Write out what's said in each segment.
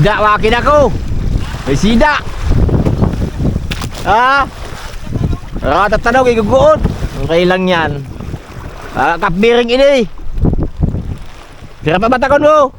Sida, wakin ako. May sida. Tatanong, iguguot. Okay lang yan. Kapbiring ini. Pira pa matakon mo.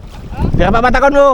Pira pa matakon mo.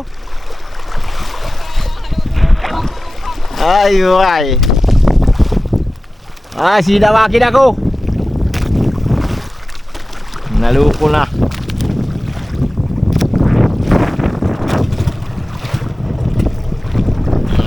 Ay, uray. Sida, wakin ako. Naluko na.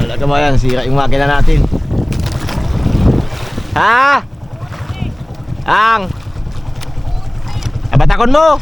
Wala ka ba yan? Sira yung makina natin. Batakon mo.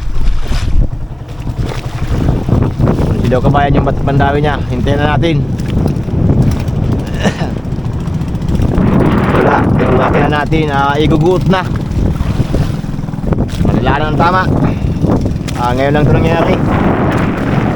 Hindi daw kabayan yung bandawi niya. Hintayin na natin. Wala. Yung makina natin iguguot na. Manilaan ng tama. Ngayon lang ito nangyari.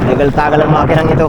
Tagal-tagal ang makinang ito.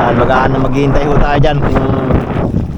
Magaan na maghihintay ho tayo dyan kung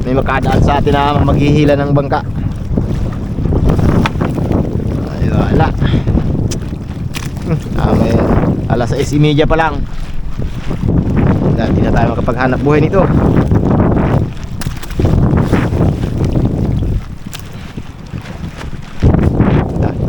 may makadaan sa atin na maghihila ng bangka. Ay wala. May alas 6:30 pa lang. Hindi na tayo makapaghanap buhay nito.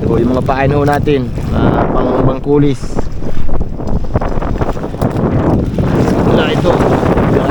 Ito yung mga pain ho natin, pang-bangkulis. Wala ito.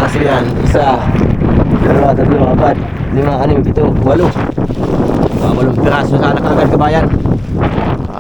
Kasi yan, isa, dalawa, tatlo, apat, 5, 6, 7, 8. 8 piraso sana kagad kabayan.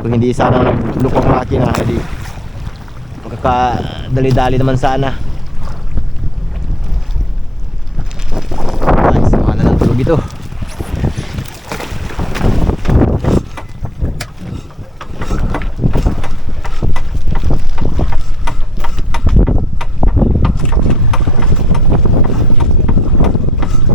Kung hindi sana naglukong makina, edi magkakadali-dali naman sana. Ay, sama na ng tulog ito.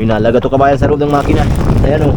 May nalaga to kabayan sa loob ng makina. Ayan o.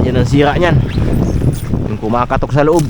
Yan ang sira niyan. Yung kumakatok sa loob.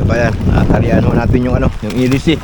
Kabayan, talian ho natin yung yung iris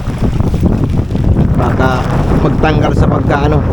baka magtanggal sa pagkaano.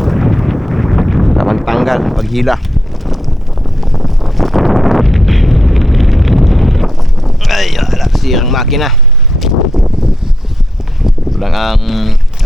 Tanggal paghila. Ay, wala, sirang makina. Ito lang ang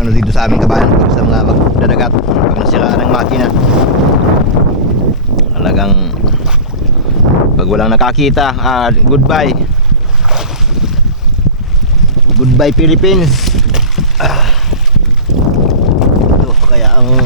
dito sa aming kabayan pag sa mga magdadagat, pag nasira ng makina. Talagang pag walang nakakita, goodbye. Goodbye Philippines. Ito kaya ang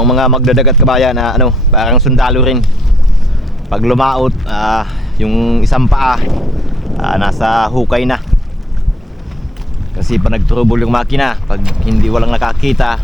mga magdadagat kabayan na parang sundalo rin. Pag lumaot, yung isang paa nasa hukay na. Kasi pa nag-trouble yung makina pag hindi walang nakakita.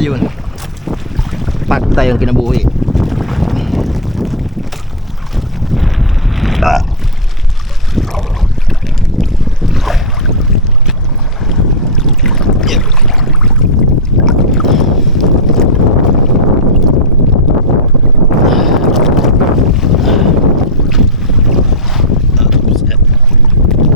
Ayun. Patay yung kinabuhi.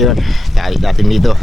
Ayun, cari natin dito.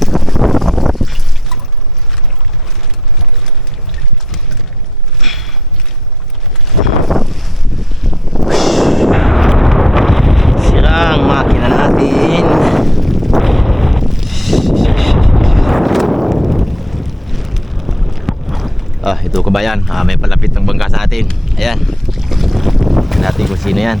kabayan, may palapit ng bangka sa atin. Ayan, tingnan natin kung sino yan.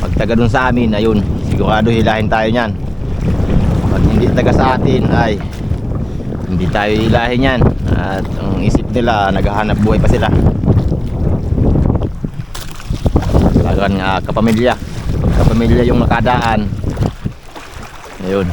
Pag taga dun sa amin, ayun, sigurado hilahin tayo nyan. Pag hindi taga sa atin, ay hindi tayo hilahin yan. At ang isip nila, naghahanap buhay pa sila. Talagang kapamilya. Pag kapamilya yung nakadaan, ayun,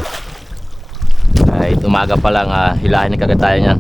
ay umaga pa lang, hilahin na kagad tayo nyan.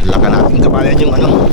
Laka natin kabayan yung ano,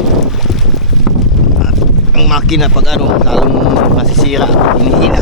ang makina pag ano, lalong masisira, hinihila.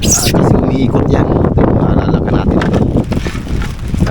Kasi umiikot yan. Lalaka natin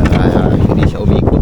para hindi siya umiikot.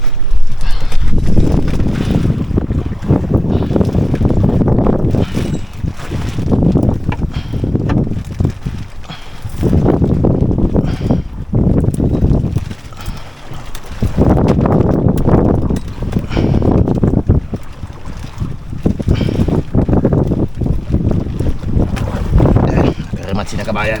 Sina kabayan,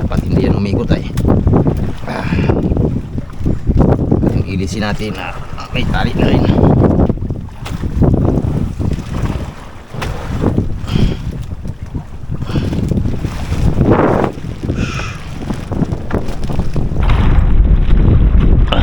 dapat hindi yan umikot ay. Ang ilisin natin na may tali na rin.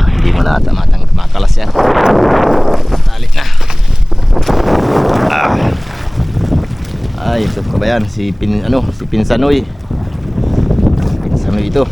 Hindi mo na makalas yan. Tali na. Ay, ito ka ba yan? Si Pinsanoy. Pinsanoy ito.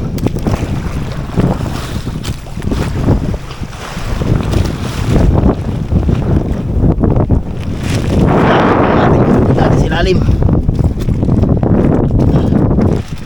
Natin si lalim.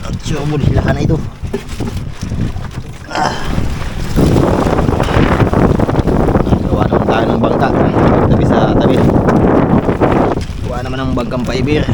At siyobol hilahan na ito. Gawa naman tayo ng bangka. Tabi sa tabi. Gawa naman ng bangkang fiber.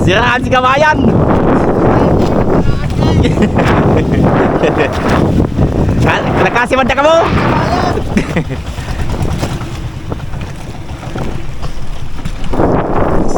Siraan si kabayan. Nakasiman na ka mo.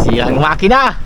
Sirang makina.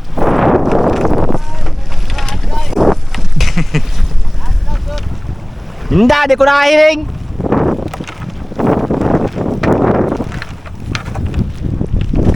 Hindi, di ko nahiling.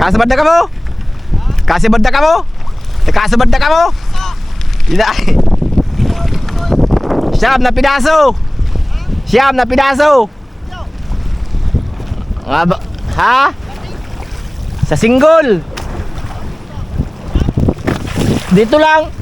Kasabad na ka mo? Kasabad na ka mo? Kasabad na ka mo? Siyam na pidaso. Siyam na pidaso. Ha? Sa single. Dito lang.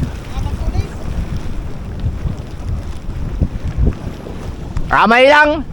Kamay lang.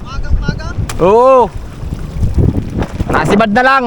Magang-magang? Oo. Nasibad na lang.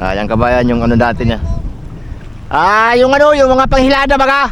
Ayan kabayan yung ano dati niya. Yung ano, yung mga panghilada baga.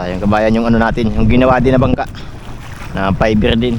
Ayan kabayan yung ano natin, yung ginawa din na bangka. Na fiber din.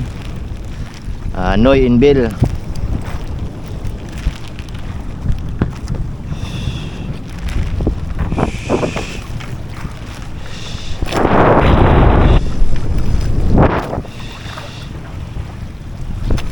Noy and Bill.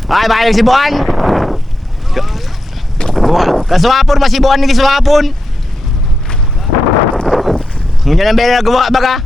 Ay, bahay ng Sibuan. Kasuhapon, masibuan ni kasuhapon. Hindi na bela nagawa baga.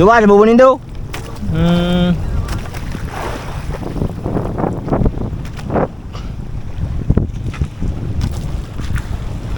Duwa, nabubunin daw. Hmm.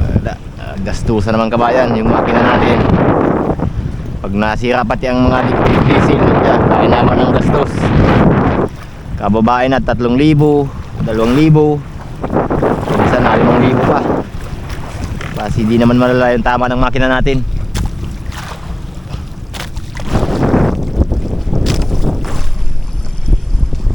Wala. Gastusan naman kabayan yung makina natin. Pag nasira pati ang mga diesel, kaya naman ang gastos. Kababae na 3,000, 2,000, minsan na 5,000 pa. Kasi di naman malala yung tama ng makina natin.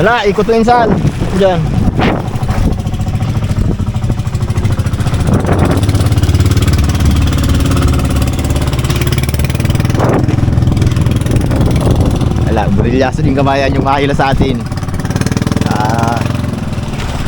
Wala, ikot mo insan. Diyan. Wala, brilyaso din kabayan yung makila sa atin.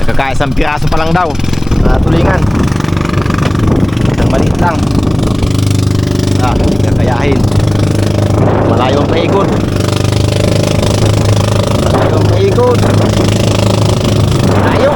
Nagkakaisang piraso pa lang daw. Tulingan. Isang maliit lang. Hindi kakayahin. Malayo ang paikot. Ikot. Ayo.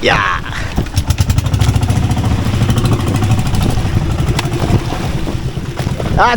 Ya.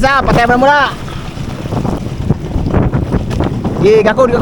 Sa patay mo muna. Gakud.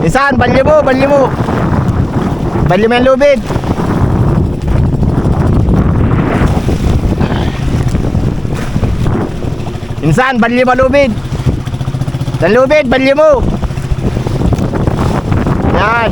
Insan, balyo mo. Balyo mo yung lubid. Insan, balyo mo lubid. Dan lubid, balyo mo. Yan.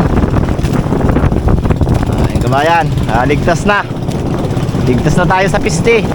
Ay, kabayan, ligtas na. Ligtas na tayo sa piste.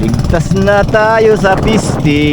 Ligtas na tayo sa piste.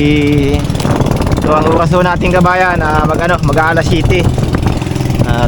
So ang oras ho natin kabayan, mag-aalas 7.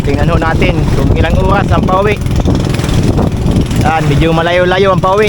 Tingnan ho natin kung ilang oras ang pauwi. Yan, medyo malayo-layo ang pauwi.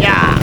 Yeah.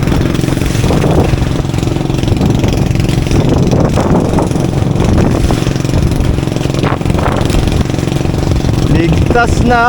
Ligtas na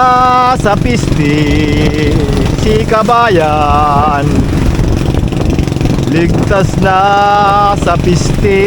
sa piste si kabayan. Ligtas na sa piste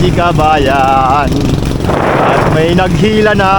si kabayan. At may naghila na.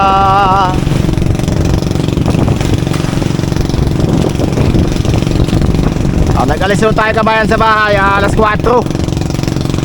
Nag-alis tayo kabayan sa bahay alas 4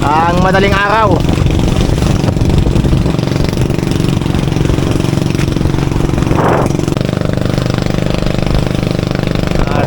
ang madaling araw.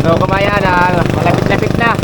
So kabayan, malapit-lapit na.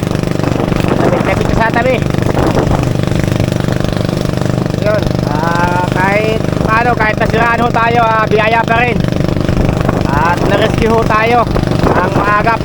Malapit-lapit na sa tabi. Yun, kahit nasiraan ho tayo, biyaya pa rin. At na-rescue ho tayo ang maagap.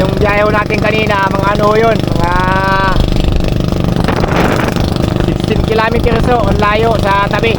Yung biyahe natin kanina, mga yun, mga 16 kilometers ang layo sa tabi.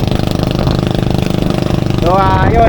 So yun,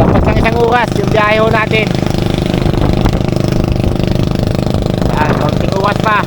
lampas ng isang oras yung biyahe natin. Konting oras pa.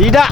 Sida.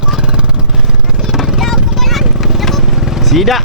Sida.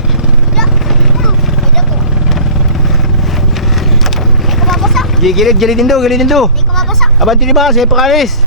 Gilid-gilidin do. Hindi ko mabasa. Abanti di ba, saya pakalis.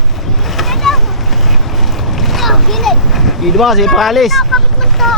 Gilid. Di ba, saya pakalis. Bakit man to?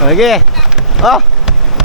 Okay. Oh,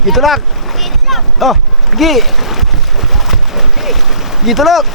itulak. Dito lang. Oh, gi. Gitulak.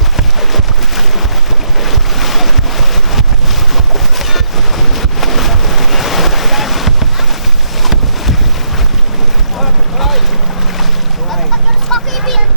Pagkakas pa kibin.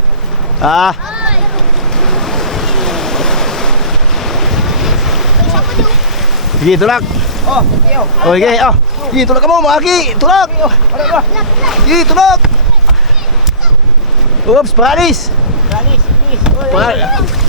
Ah, Ay. Isa pa doon. gi tulak. Oh, iyo. Oh, gi. Oh, gi tulak ka mo, maki. Tulak. Ano? Gi tulak. Oops, paralis. Ralis, please.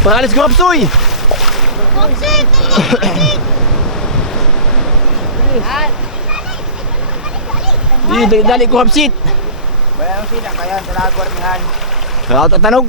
Paralis ko kapsoy. Kapsit. Dali ko kapsit. Bayang sila kaya sa lagwarmihan. Raot at tanog.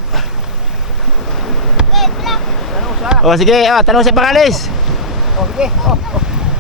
Wait lang. Ano sa? Oh, sige. Oh, tanong sa paralis. Oh, sige. Oh.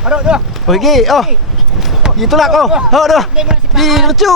Ano, do? Oh, gi. Oh. Gi tulak. Oh, oh, do. Hindi mo na si Gi, lucu. Chu.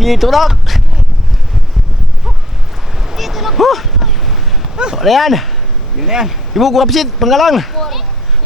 Gi tulak. Dito lang. Huh. Ano yan? Yun na yan. Ibu ko kapsit, panggalang.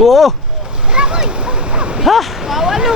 Oo. Tara, boy. Ha? Wawalo.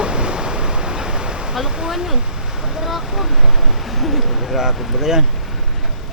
Kalukuhan yun. Pagkarakon. Rakot ba yan?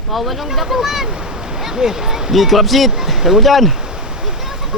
Wawalong dako. Gi ko kapsit. Kago dyan.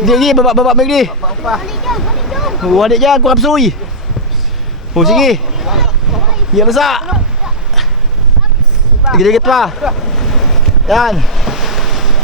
Gi, baba, Megli. Bang pa. Balik dyan, balik dyan. Wala dyan, ko kapsoy. Oh, sige. Gi, alasa. Dikit-dikit pa. Yan.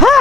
Ha?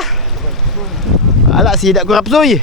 Ala, sidak ko kapsoy.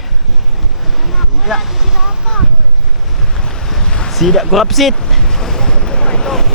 Sidak ko kapsit.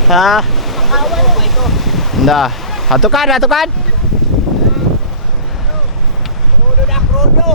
Ha? Nah, hatukan. Rodo dah, rodo.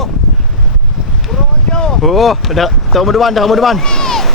Rodo. Oo, dah mo duman.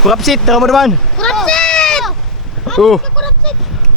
Kurapsit, dah mo duman. Kurapsit! Kurapsit!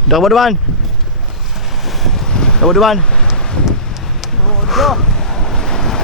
Dah mo duman. Rodo.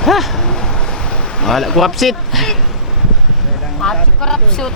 Hah? Wala kurapsit. At kurapsut.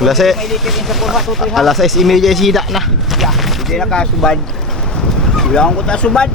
Alas May likirin sa pulwa, tutoy ha. alas 6:30 sidak na. Ya, hindi na kasubad. Bilang ko ta subad.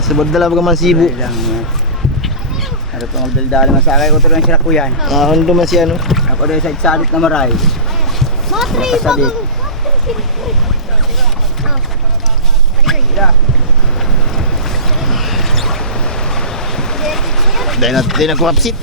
Sebab dalam man sibu. Ano pang magdaldal masakay ko tuloy sila kuyan. Hondo man si ano. Ako dahil sa salit na maray. Matri, Pasalit. bago. Ya. Dahil na kurapsit.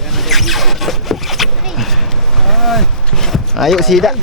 Ayo sidak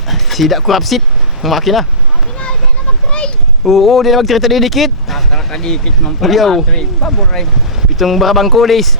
kurapsit. Ang makina. Sabi na, hindi na mag-try. Oo, di na magtirita dikit. Nakakadikit man pala, Ayaw. Paboray. Pitong barabang kulis.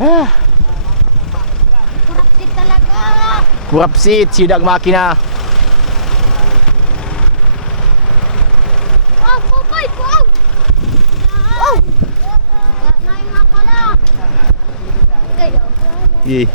Ah, Kurapsit talaga. kurapsit, sidak makina. Wow, boy, wow. Oh. Nain nga pala. Kayo. Gi.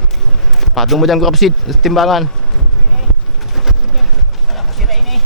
Patung mo dyan kurapsit, sa timbangan. Sira ini.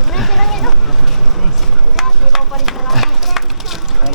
Sira yan, oh. Latibaw pa rin sa langit.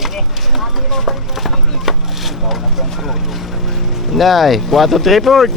Ini. Latibaw pa rin sa langit. Bawa na pang rodo. Nay, 4-3-4.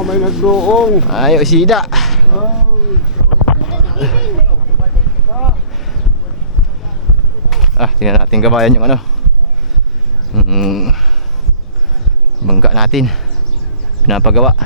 May nagdoong. Ayo sidak. Tingnan natin kabayan yung ano. Bangka natin. Pinapagawa.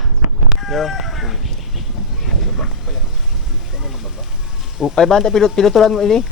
Ay banta pinutulan mo ini.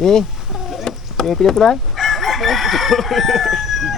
Ini. Yung pinutulan?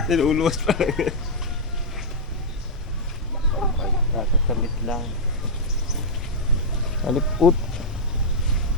Tinuluwas pa. Kakasabit lang. Aliput.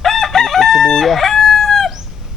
Aliput si buya.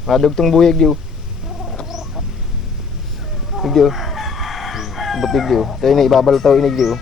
Madugtong buyag diyo. Digyo. Butig diyo. Tayo na ibabal tayo inig diyo.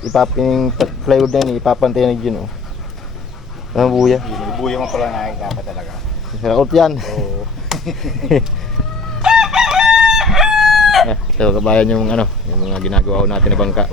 Ipapin plywood na ini ipapantay na diyo no. Ang buya. Buya mo pala nakikapa talaga. Raot yan. Oo. Ito kabayan yung ano, yung mga ginagawa natin na bangka.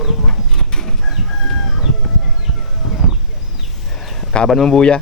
Kaban mo buya.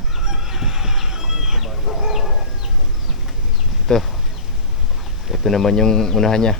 Ito naman yung unahan niya.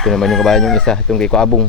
Ito naman yung kabayan yung isa, itong kay Kuabong.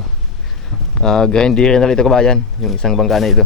Grindery na ito kabayan, yung isang bangka na ito.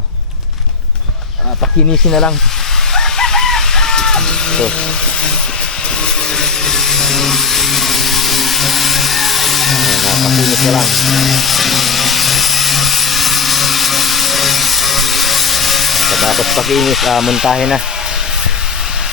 kinisin na lang. Ito. Napakinis na lang. Tapos pakinis, muntahin na.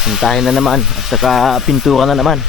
Muntahin na naman. At saka pintura na naman.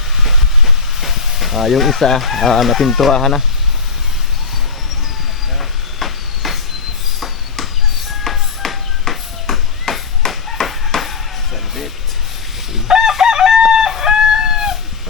Yung isa, napinturahan na.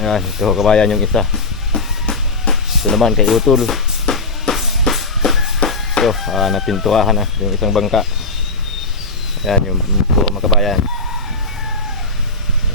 Ayan, ito kabayan yung isa. Ito naman kay Utol. Ito, napinturahan na yung isang bangka. Ayan yung puro mga kabayan.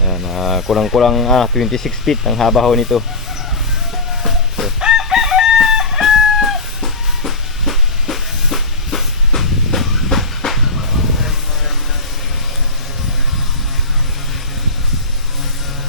Ayan, kulang-kulang 26 feet ang haba ho nito. Ito.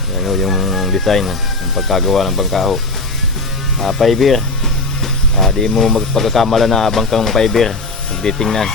Ayan ho yung design ng pagkagawa ng bangka ho. Fiber. Di mo magpagkakamala na bangkang fiber. Pagditingnan.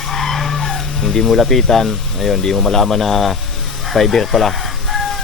Hindi mo lapitan, ayun, di mo malaman na fiber pala.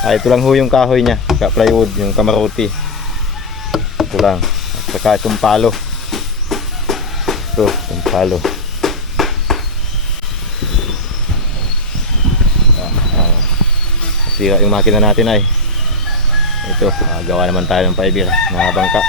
Ito lang ho yung kahoy niya, plywood, yung kamaruti. Ito lang. At saka itong palo. Ito, itong palo. Sira yung makina natin ay. Ito, gawa naman tayo ng fiber na bangka.